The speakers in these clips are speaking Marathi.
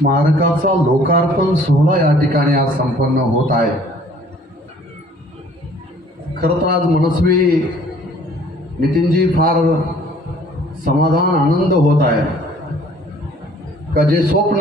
स्मारकाचा लोकार्पण सोहळा या ठिकाणी आज संपन्न होत आहे. खरं तर आज मनस्वी नितीनजी फार समाधान आनंद होत आहे का जे स्वप्न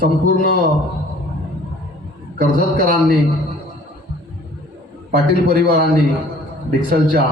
संपूर्ण कर्जतकरांनी, पाटील परिवारांनी, डिक्सलच्या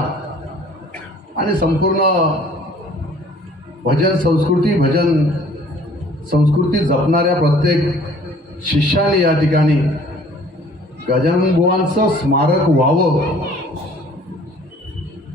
आणि संपूर्ण भजन संस्कृती जपणाऱ्या प्रत्येक शिष्याने या ठिकाणी गजानन बुवांचं स्मारक व्हावं.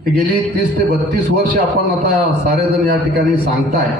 गेली 30 ते 32 वर्ष आपण आता सारेजण या ठिकाणी सांगताय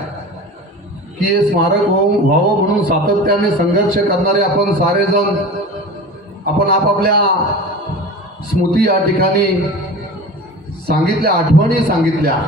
की हे स्मारक व्हावं म्हणून सातत्याने संघर्ष करणारे आपण सारेजण आपण आपापल्या स्मृती या ठिकाणी सांगितल्या, आठवणी सांगितल्या.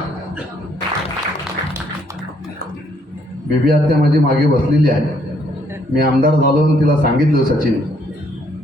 बेबी आत्या माझी मागे बसलेली आहे. मी आमदार झालो आणि तिला सांगितलं सचिन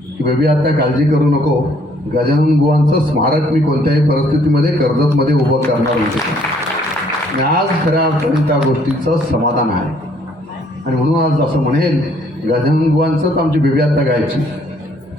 की बेबी आत्या काळजी करू नको, गजानन बुवांचं स्मारक मी कोणत्याही परिस्थितीमध्ये कर्जतमध्ये उभं करणार होते. आणि आज खऱ्या अर्थाने त्या गोष्टीचं समाधान आहे. आणि म्हणून आज असं म्हणेल, गजानन बुवांचंच आमची बेबी आत्या गायची,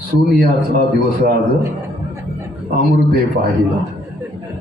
सोनियाचा दिवस आज अमृते पाहिला.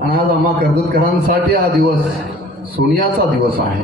आणि आज आम्हा कर्जतकरांसाठी हा दिवस सोनियाचा दिवस आहे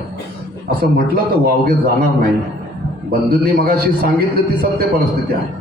असं म्हटलं तर वावगे जाणार नाही. बंधूंनी मगाशी सांगितलं ती सत्य परिस्थिती आहे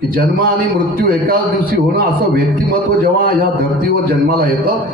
की जन्म आणि मृत्यू एकाच दिवशी होणं, असं व्यक्तिमत्व जेव्हा या धर्तीवर जन्माला येतं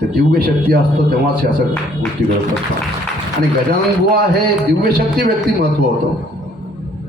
ते दिव्य शक्ती असतं, तेव्हाच या सगळ्या गोष्टी घडत असतात. आणि गजानन बुवा हे दिव्य शक्ती व्यक्तिमत्व होतं.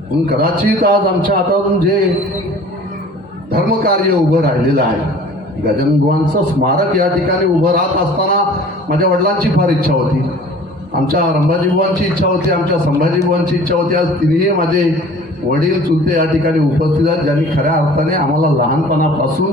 म्हणून कदाचित आज आमच्या हातातून जे धर्मकार्य उभं राहिलेलं आहे, गजानन बुवांचं स्मारक या ठिकाणी उभं राहत असताना माझ्या वडिलांची फार इच्छा होती, आमच्या रंभाजी बुवांची इच्छा होती, आमच्या संभाजी बुवांची इच्छा होती. आज तिन्ही माझे वडील चुलते या ठिकाणी उपस्थित आहेत, ज्यांनी खऱ्या अर्थाने आम्हाला लहानपणापासून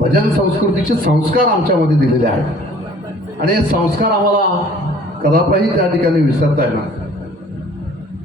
भजन संस्कृतीचे संस्कार आमच्यामध्ये दिलेले आहेत. आणि हे संस्कार आम्हाला कदापि त्या ठिकाणी विसरता येणार.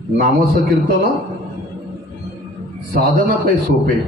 नामस कीर्तन साधन पै सोपे,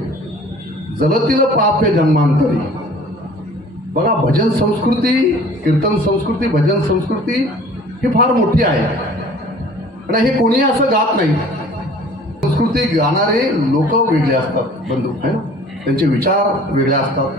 जलतील पापे जन्मांतरी. बघा, भजन संस्कृती, कीर्तन संस्कृती, भजन संस्कृती ही फार मोठी आहे. आणि हे कोणी असं गात नाही. संस्कृती गाणारे लोक वेगळे असतात बंधू, है ना, त्यांचे विचार वेगळे असतात.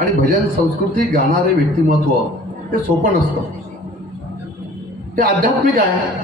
आणि भजन संस्कृती गाणारे व्यक्तिमत्व हे सोपं नसतं, ते आध्यात्मिक आहे.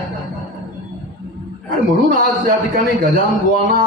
आणि म्हणून आज या ठिकाणी गजानन बुवांना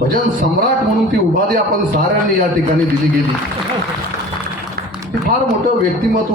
भजन सम्राट म्हणून ती उपाधी आपण साऱ्यांनी या ठिकाणी दिली गेली. ते फार मोठं व्यक्तिमत्व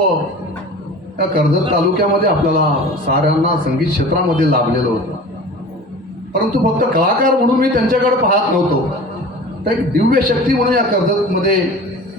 त्या कर्जत तालुक्यामध्ये आपल्याला साऱ्यांना संगीत क्षेत्रामध्ये लाभलेलं होतं. परंतु फक्त कलाकार म्हणून मी त्यांच्याकडे पाहत नव्हतो, तर एक दिव्य शक्ती म्हणून या कर्जतमध्ये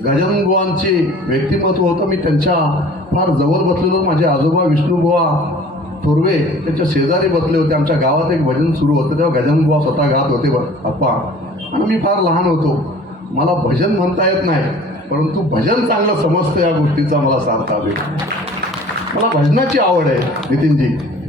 गजानन बुवांचे व्यक्तिमत्व होतं. मी त्यांच्या फार जवळ बसलेलो. माझे आजोबा विष्णुबुवा थोरवे त्यांच्या शेजारी बसले होते. आमच्या गावात एक भजन सुरू होतं, तेव्हा गजानन बुवा स्वतः गात होते अप्पा. आणि मी फार लहान होतो, मला भजन म्हणता येत नाही, परंतु भजन चांगलं समजतं या गोष्टीचा मला सार्थ आहे. मला भजनाची आवड आहे नितीनजी.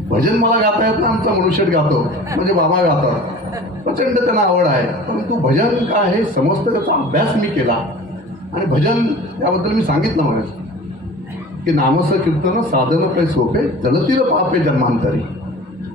भजन मला गाता येत नाही, आमचा मनुष्य गातो, म्हणजे बाबा गातात, प्रचंड त्यांना आवड आहे. परंतु भजन काय हे समजतं, त्याचा अभ्यास मी केला. आणि भजन याबद्दल मी सांगितलं म्हणायचं की नामस कीर्तन साधन पै सोपे, जलतील पापे जन्मांतरी.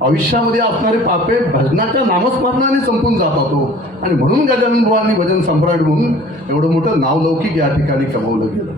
आयुष्यामध्ये असणारे पापे भजनाच्या नामस्मरणाने संपून जातात हो. आणि म्हणून गजानन बुवांनी भजन सम्राट म्हणून एवढं मोठं नावलौकिक या ठिकाणी कमवलं गेलं.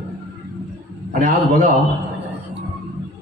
आणि आज बघा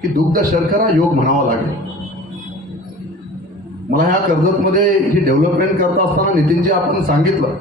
की दुग्ध शर्करा योग म्हणावा लागेल. मला ह्या कर्जतमध्ये ही डेव्हलपमेंट करत असताना नितीनजी आपण सांगितलं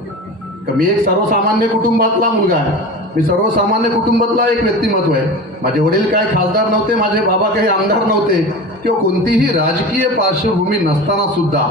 की मी एक सर्वसामान्य कुटुंबातला मुलगा आहे, मी सर्वसामान्य कुटुंबातला एक व्यक्तिमत्व आहे. माझे वडील काय खासदार नव्हते, माझे बाबा काही आमदार नव्हते, किंवा कोणतीही राजकीय पार्श्वभूमी नसताना सुद्धा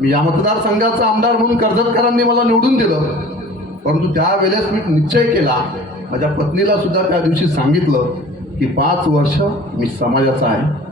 मी या मतदारसंघाचा आमदार म्हणून कर्जतकरांनी मला निवडून दिलं. परंतु त्यावेळेस मी निश्चय केला, माझ्या पत्नीला सुद्धा त्या दिवशी सांगितलं की 5 वर्ष मी समाजाचा आहे.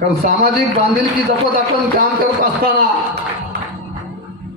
कारण सामाजिक बांधिलकी जपत आपण काम करत असताना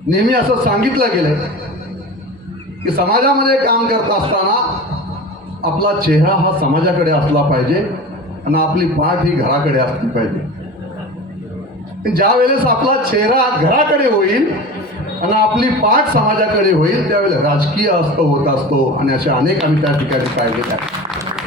नेहमी असं सांगितलं गेलं की समाजामध्ये काम करत असताना आपला चेहरा हा समाजाकडे असला पाहिजे आणि आपली पाठ ही घराकडे असली पाहिजे. ज्या वेळेस आपला चेहरा घराकडे होईल आणि आपली पाठ समाजाकडे होईल, त्यावेळेला राजकीय होत असतो. आणि असे अनेक आम्ही त्या ठिकाणी पाहिलेत आहे.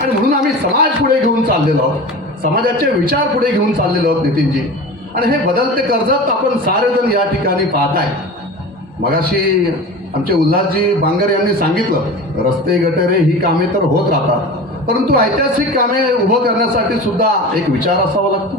आणि म्हणून आम्ही समाज पुढे घेऊन चाललेलो आहोत. समाजाचे विचार पुढे घेऊन चाललेले आहोत नितीनजी. आणि हे बदलते कर्जत आपण सारेजण या ठिकाणी पाहताय. मगाशी आमचे उल्हासजी बांगर यांनी सांगितलं, रस्ते गटारे ही कामे तर होत राहतात, परंतु ऐतिहासिक कामे उभं करण्यासाठी सुद्धा एक विचार असावा लागतो,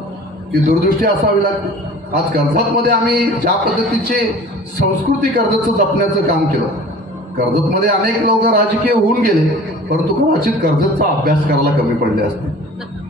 ती दूरदृष्टी असावी लागते. आज कर्जतमध्ये आम्ही ज्या पद्धतीची संस्कृती कर्जतचं जपण्याचं काम केलं, कर्जतमध्ये अनेक लोक राजकीय होऊन गेले, परंतु कदाचित कर्जतचा अभ्यास करायला कमी पडले असते.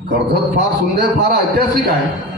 कर्जत फार सुंदर, फार ऐतिहासिक आहे.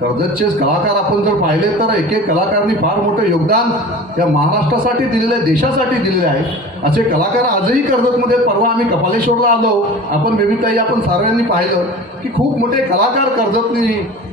कर्जतचे कलाकार आपण जर पाहिले तर एक एक कलाकारांनी फार मोठं योगदान या महाराष्ट्रासाठी दिलेलं आहे, देशासाठी दिलेले आहे. असे कलाकार आजही कर्जतमध्ये. परवा आम्ही कपालेश्वरला आलो, आपण बेबीताई आपण सर्वांनी पाहिलं की खूप मोठे कलाकार कर्जतनी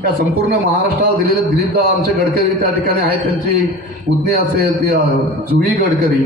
या संपूर्ण महाराष्ट्राला दिलेले. दिलीपदा आमचे गडकरी त्या ठिकाणी आहेत, त्यांची पुतणी असेल ती जुई गडकरी,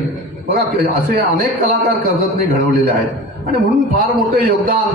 बघा असे अनेक कलाकार कर्जतने घडवलेले आहेत. आणि म्हणून फार मोठे योगदान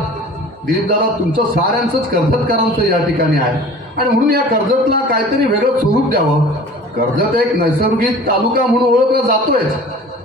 दिलीपदादा तुमचं साऱ्यांचंच कर्जतकरांचं या ठिकाणी आहे. आणि म्हणून या कर्जतला काहीतरी वेगळं स्वरूप द्यावं. कर्जत एक नैसर्गिक तालुका म्हणून ओळखला जातोय,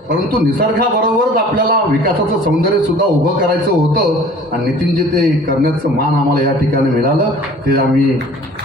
परंतु निसर्गाबरोबरच आपल्याला विकासाचं सौंदर्य सुद्धा उभं करायचं होतं. आणि नितीनजी ते करण्याचं मान आम्हाला या ठिकाणी मिळालं. ते आम्ही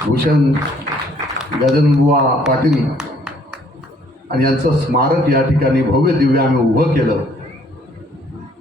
भूषण गजाननबुवा पाटील आणि यांचं स्मारक या ठिकाणी भव्य दिव्य आम्ही उभं केलं.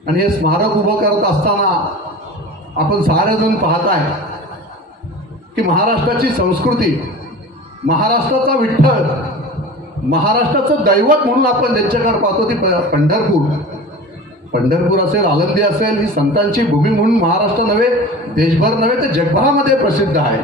आणि हे स्मारक उभं करत असताना आपण सारेजण पाहताय की महाराष्ट्राची संस्कृती, महाराष्ट्राचा विठ्ठल, महाराष्ट्राचं दैवत म्हणून आपण ज्यांच्याकडे पाहतो ती पंढरपूर असेल, आळंदी असेल, ही संतांची भूमी म्हणून महाराष्ट्र नव्हे, देशभर नव्हे तर जगभरामध्ये प्रसिद्ध आहे.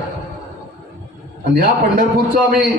आणि या पंढरपूरचं आम्ही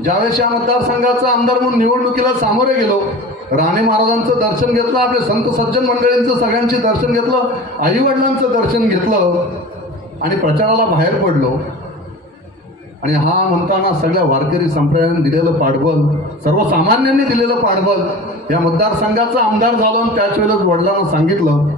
ज्यावेळेस या मतदारसंघाचा आमदार म्हणून निवडणुकीला सामोरे गेलो, राणे महाराजांचं दर्शन घेतलं, आपले संत सज्जन मंडळींचं सगळ्यांचे दर्शन घेतलं, आईवडिलांचं दर्शन घेतलं आणि प्रचाराला बाहेर पडलो. आणि हा म्हणताना सगळ्या वारकरी संप्रदायाने दिलेलं पाठबळ, सर्वसामान्यांनी दिलेलं पाठबळ, या मतदारसंघाचा आमदार झालो. आणि त्याच वेळेस वडिलांना सांगितलं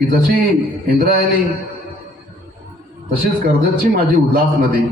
की जशी इंद्रायणी तशीच कर्जतची माझी उल्हास नदी,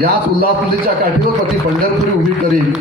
याच उल्हास नदीच्या काठीवर प्रति पंढरपुरी उभी करीन.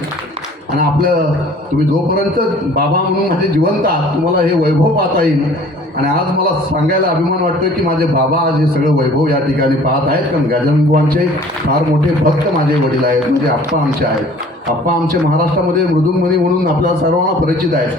आणि आपलं तुम्ही जोपर्यंत बाबा म्हणून माझे जिवंत आहात, तुम्हाला हे वैभव पाहता येईल. आणि आज मला सांगायला अभिमान वाटतो की माझे बाबा आज हे सगळं वैभव या ठिकाणी पाहत आहेत. कारण गजाननबुवांचे फार मोठे भक्त माझे वडील आहेत, म्हणजे आप्पा आमचे आहेत. आप्पा आमचे महाराष्ट्रामध्ये मृदुंगमणी म्हणून आपल्या सर्वांना परिचित आहेत.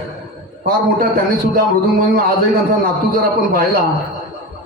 फार मोठा त्यांनी सुद्धा मृदुंगमणी, आजही त्यांचा नातू जर आपण पाहिला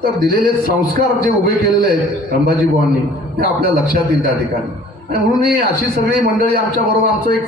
तर दिलेले संस्कार जे उभे केलेले आहेत अंबाजी बुवांनी, ते आपल्या लक्षात येईल त्या ठिकाणी. आणि म्हणून ही अशी सगळी मंडळी आमच्याबरोबर, आमचं एक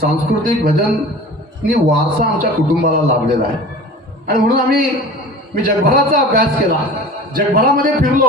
सांस्कृतिक भजननी वारसा आमच्या कुटुंबाला लाभलेला आहे. आणि म्हणून मी जगभराचा अभ्यास केला, जगभरामध्ये फिरलो,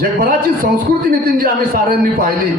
जगभराची संस्कृती नितीनजी आम्ही साऱ्यांनी पाहिली,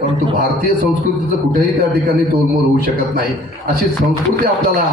परंतु भारतीय संस्कृतीचं कुठेही त्या ठिकाणी तोलमोल होऊ शकत नाही. अशी संस्कृती आपल्याला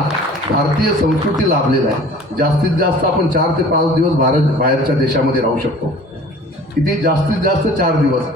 भारतीय संस्कृती लाभलेली आहे. जास्तीत जास्त आपण 4 ते 5 दिवस बाहेरच्या देशामध्ये राहू शकतो. किती जास्तीत जास्त 4 दिवस.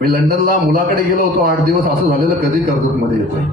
मी लंडनला मुलाकडे गेलो होतो 8 दिवस, असं झालेलं कधी कर्जतमध्ये येतोय.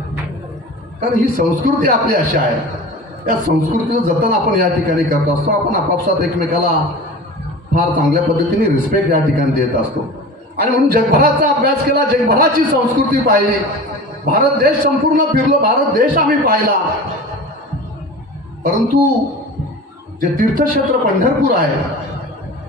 कारण ही संस्कृती आपली अशी आहे, या संस्कृतीचं जतन आपण या ठिकाणी करत असतो. आपण आपापसात एकमेकाला फार चांगल्या पद्धतीने रिस्पेक्ट या ठिकाणी देत असतो. आणि म्हणून जगभराचा अभ्यास केला, जगभराची संस्कृती पाहिली, भारत देश संपूर्ण फिरलो, भारत देश आम्ही पाहिला. परंतु जे तीर्थक्षेत्र पंढरपूर आहे,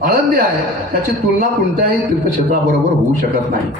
आळंदी आहे, त्याची तुलना कोणत्याही तीर्थक्षेत्राबरोबर होऊ शकत नाही.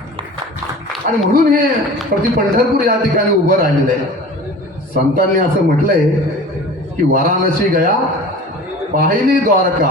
आणि म्हणून हे प्रति पंढरपूर या ठिकाणी उभं राहिलेलं आहे. संतांनी असं म्हटलंय की वाराणसी गया पाहिली द्वारका,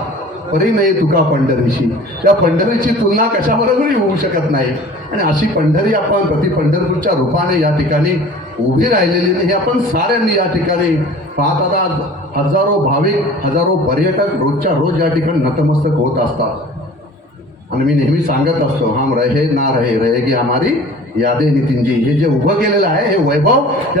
परी नाही तुका पंढरीशी. त्या पंढरीची तुलना कशाबरोबरही होऊ शकत नाही. आणि अशी पंढरी आपण प्रति पंढरपूरच्या रूपाने या ठिकाणी उभी राहिलेली नाही, हे आपण साऱ्यांनी या ठिकाणी पाहत. आता हजारो भाविक, हजारो पर्यटक रोजच्या रोज या ठिकाणी नतमस्तक होत असतात. आणि मी नेहमी सांगत असतो, हम रहे ना रहे, रहेगी हमारी यादे. नितीनजी हे जे उभं केलेलं आहे, हे वैभव हे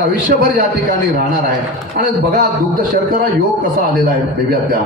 आयुष्यभर या ठिकाणी राहणार आहे. आणि बघा दुग्ध शर्करा योग कसा आलेला आहे बेबी आत्या,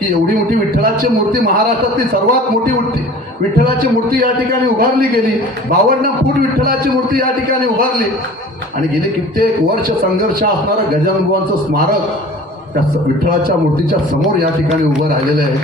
की एवढी मोठी विठ्ठलाची मूर्ती, महाराष्ट्रातली सर्वात मोठी विठ्ठलाची मूर्ती या ठिकाणी उभारली गेली. 52 फूट विठ्ठलाची मूर्ती या ठिकाणी उभारली. आणि गेली कित्येक वर्ष संघर्ष असणारं गजाननबुवांचं स्मारक त्या विठ्ठलाच्या मूर्तीच्या समोर या ठिकाणी उभं राहिलेलं आहे.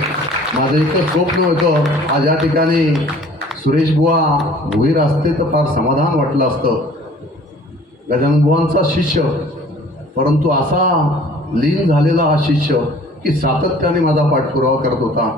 माझं इतकं स्वप्न होतं, आज या ठिकाणी सुरेश बुवा भोईर असते तर फार समाधान वाटलं असतं. गजाननबुवांचा शिष्य, परंतु असा लीन झालेला हा शिष्य की सातत्याने माझा पाठपुरावा करत होता.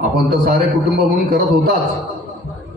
आपण तर सारे कुटुंब म्हणून करत होताच,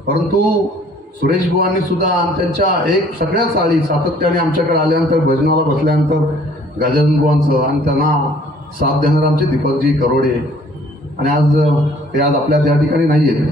परंतु सुरेश बुवांनी सुद्धा त्यांच्या एक सगळ्या चाळी सातत्याने आमच्याकडे आल्यानंतर भजनाला बसल्यानंतर गजानन बुवांचं आणि त्यांना साथ देणारे आमचे दीपकजी करोडे आणि आज आपल्या त्या ठिकाणी नाही आहेत,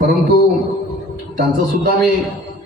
परंतु त्यांचं सुद्धा मी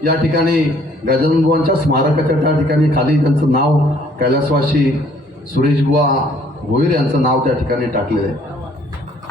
या ठिकाणी गजानन बुवांच्या स्मारकाच्या त्या ठिकाणी खाली त्यांचं नाव कैलासवासी सुरेश बुवा भोईर यांचं नाव त्या ठिकाणी टाकलेलं आहे.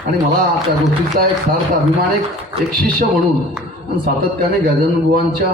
आणि मला त्या गोष्टीचा एक सार्थ अभिमान एक शिष्य म्हणून आणि सातत्याने गजानन बुवांच्या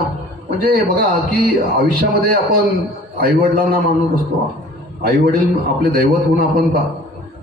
म्हणजे बघा की आयुष्यामध्ये आपण आईवडिलांना मानत असतो, आईवडील आपले दैवत म्हणून आपण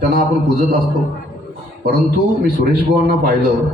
त्यांना आपण पूजत असतो, परंतु मी सुरेश बुवांना पाहिलं,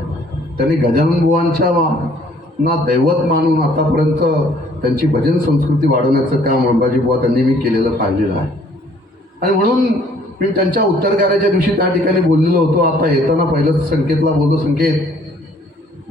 त्यांनी गजानन बुवांच्या ना दैवत मानून आतापर्यंत त्यांची भजन संस्कृती वाढवण्याचं काम अंबाजी बुवा त्यांनी मी केलेलं पाहिलेलं आहे. आणि म्हणून मी त्यांच्या उत्तर कार्याच्या दिवशी त्या ठिकाणी बोललेलो होतो. आता येताना पहिलं संकेतला बोलतो, संकेत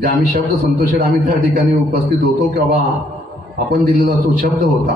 जे आम्ही शब्द संतोषेड आम्ही त्या ठिकाणी उपस्थित होतो की बाबा आपण दिलेला तो शब्द होता.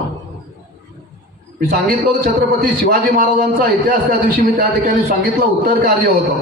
मी सांगितलं होतं छत्रपती शिवाजी महाराजांचा इतिहास त्या दिवशी मी त्या ठिकाणी सांगितलं उत्तर कार्य होतं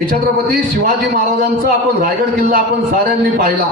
की छत्रपती शिवाजी महाराजांचा आपण रायगड किल्ला आपण साऱ्यांनी पाहिला.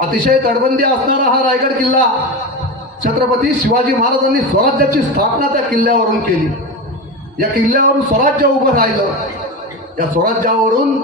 अतिशय तटबंदी असणारा हा रायगड किल्ला छत्रपती शिवाजी महाराजांनी स्वराज्याची स्थापना त्या किल्ल्यावरून केली. या किल्ल्यावरून स्वराज्य उभं राहिलं. या स्वराज्यावरून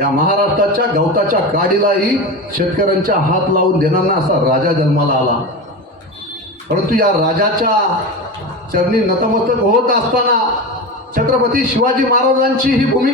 या महाराष्ट्राच्या गवताच्या काडीलाही शेतकऱ्यांच्या हात लावून देणारा असा राजा जन्माला आला. परंतु या राजाच्या चरणी नतमस्तक होत असताना छत्रपती शिवाजी महाराजांची ही भूमी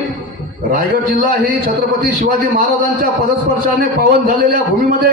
रायगड जिल्हा ही छत्रपती शिवाजी महाराजांच्या पदस्पर्शाने पावन झालेल्या भूमीमध्ये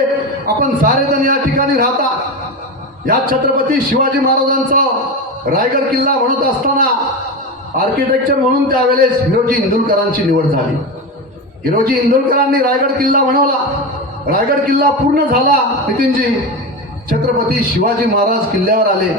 आपण सारेजण या ठिकाणी राहता. या छत्रपती शिवाजी महाराजांचा रायगड किल्ला म्हणत असताना आर्किटेक्चर म्हणून त्यावेळेस हिरोजी इंदुरकरांची निवड झाली. हिरोजी इंदुरकरांनी रायगड किल्ला बनवला. रायगड किल्ला पूर्ण झाला. नितीनजी, छत्रपती शिवाजी महाराज किल्ल्यावर आले.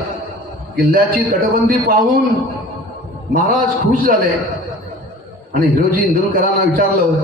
किल्ल्याची तटबंदी पाहून महाराज खुश झाले आणि हिरोजी इंदुरकरांना विचारलं,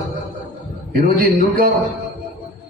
हिरोजी इंदुरकर,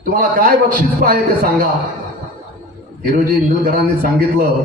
तुम्हाला काय बक्षीस पाहिजे ते सांगा. हिरोजी इंदुरकरांनी सांगितलं,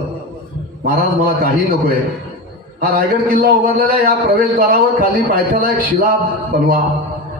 महाराज मला काही नकोय. हा रायगड किल्ला उभारलेला या प्रवेशद्वारावर खाली पायथ्याला एक शिला बनवा.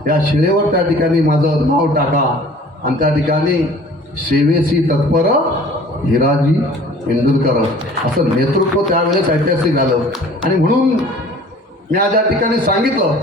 या शिलेवर त्या ठिकाणी माझं नाव टाका आणि त्या ठिकाणी सेवेसी तत्पर हिराजी इंदुरकर असं नेतृत्व त्यावेळेस ऐतिहासिक झालं. आणि म्हणून मी आज या ठिकाणी सांगितलं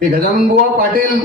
की गजानन बुवा पाटील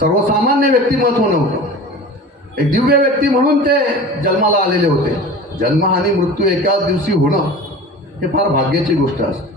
सर्वसामान्य व्यक्तिमत्व नव्हतं. एक दिव्य व्यक्ती म्हणून ते जन्माला आलेले होते. जन्म आणि मृत्यू एकाच दिवशी होणं हे फार भाग्याची गोष्ट असते.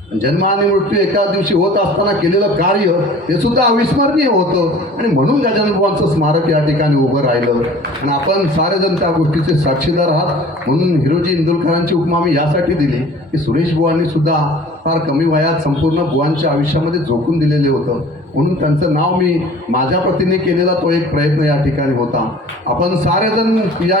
जन्म आणि मृत्यू एकाच दिवशी होत असताना केलेलं कार्य हे सुद्धा अविस्मरणीय होतं. आणि म्हणून गजानन बुवांचं स्मारक या ठिकाणी उभं राहिलं आणि आपण सारेजण त्या गोष्टीचे साक्षीदार आहात. म्हणून हिरोजी इंदुरकरांची उपमा मी यासाठी दिली की सुरेश बुवांनी सुद्धा फार कमी वयात संपूर्ण बुवांच्या आयुष्यामध्ये झोकून दिलेले होतं. म्हणून त्यांचं नाव मी माझ्या पतीने केलेला तो एक प्रयत्न या ठिकाणी होता. आपण सारेजण या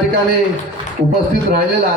ठिकाणी उपस्थित राहिलेला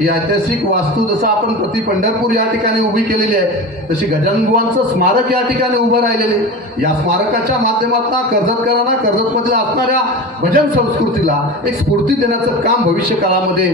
ही ऐतिहासिक वास्तू जसं आपण प्रति पंढरपूर या ठिकाणी उभी केलेली आहे तशी गजानन बुवांचं स्मारक या ठिकाणी उभं राहिलेले. या स्मारकाच्या माध्यमातून कर्जतकरांना कर्जतमधल्या असणाऱ्या भजन संस्कृतीला एक स्फूर्ती देण्याचं काम भविष्य काळामध्ये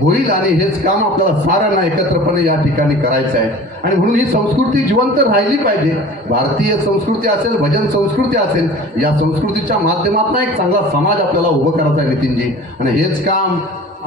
होईल आणि हेच काम आपल्याला साऱ्यांना एकत्रपणे या ठिकाणी करायचं आहे. आणि म्हणून ही संस्कृती जिवंत राहिली पाहिजे. भारतीय संस्कृती असेल, भजन संस्कृती असेल, या संस्कृतीच्या माध्यमातून एक चांगला समाज आपल्याला उभं करायचा आहे नितीनजी. आणि हेच काम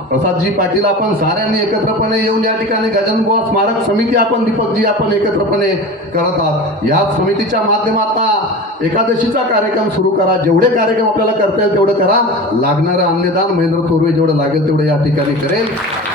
प्रसादजी पाटील आपण साऱ्यांनी एकत्रपणे येऊन या ठिकाणी गजानन बुवा स्मारक समिती आपण दीपकजी आपण एकत्रपणे करत आहात. या समितीच्या माध्यमातून एकादशीचा कार्यक्रम सुरू करा. जेवढे कार्यक्रम आपल्याला करता येईल तेवढं करा. लागणारं अन्नदान महेंद्र थोरवे जेवढं लागेल तेवढं या ठिकाणी करेल.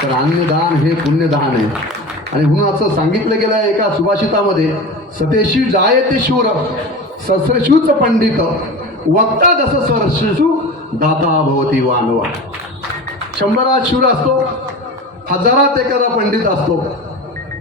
तर अन्नदान हे पुण्यदान आहे. आणि म्हणून असं सांगितलं गेलं आहे एका सुभाषितामध्ये, सतेशी जायते शूर सस्रशूच पंडित वक्ता जसं सरशू दाता भवती वानवा. 100 शूर असतो, 1000 एखादा पंडित असतो,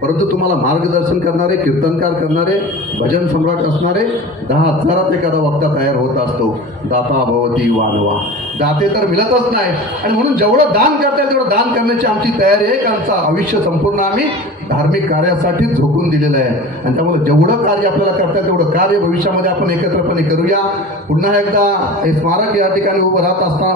परंतु तुम्हाला मार्गदर्शन करणारे, कीर्तनकार करणारे, भजन सम्राट असणारे 10,000 एखादा वक्ता तयार होत असतो. दाता भवती वानवा. दाते तर मिळतच नाही. आणि म्हणून जेवढं दान करता येईल तेवढं दान करण्याची आमची तयारी आहे. आमचं आयुष्य संपूर्ण आम्ही धार्मिक कार्यासाठीच झोकून दिलेलं आहे. आणि त्यामुळे जेवढं कार्य आपल्याला करता येईल तेवढं कार्य भविष्यामध्ये आपण एकत्रपणे करूया. पुन्हा एकदा हे स्मारक या ठिकाणी उभं राहत असताना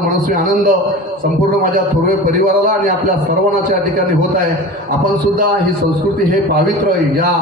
मनस्वी आनंद संपूर्ण माझ्या थोरवे परिवाराला आणि आपल्या सर्वांनाच या ठिकाणी होत आहे. आपण सुद्धा ही संस्कृती हे पावित्र्य या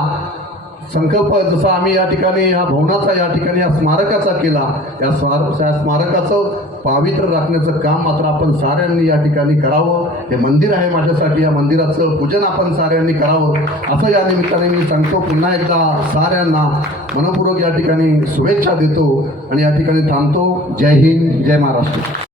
संकल्प जसा आम्ही या ठिकाणी ह्या भवनाचा या ठिकाणी या स्मारकाचा केला, या स्मारकाचं पावित्र्य राखण्याचं काम मात्र आपण साऱ्यांनी या ठिकाणी करावं. हे मंदिर आहे माझ्यासाठी, या मंदिराचं पूजन आपण साऱ्यांनी करावं असं या निमित्ताने मी सांगतो. पुन्हा एकदा साऱ्यांना मनपूर्वक या ठिकाणी शुभेच्छा देतो आणि या ठिकाणी थांबतो. जय हिंद, जय महाराष्ट्र.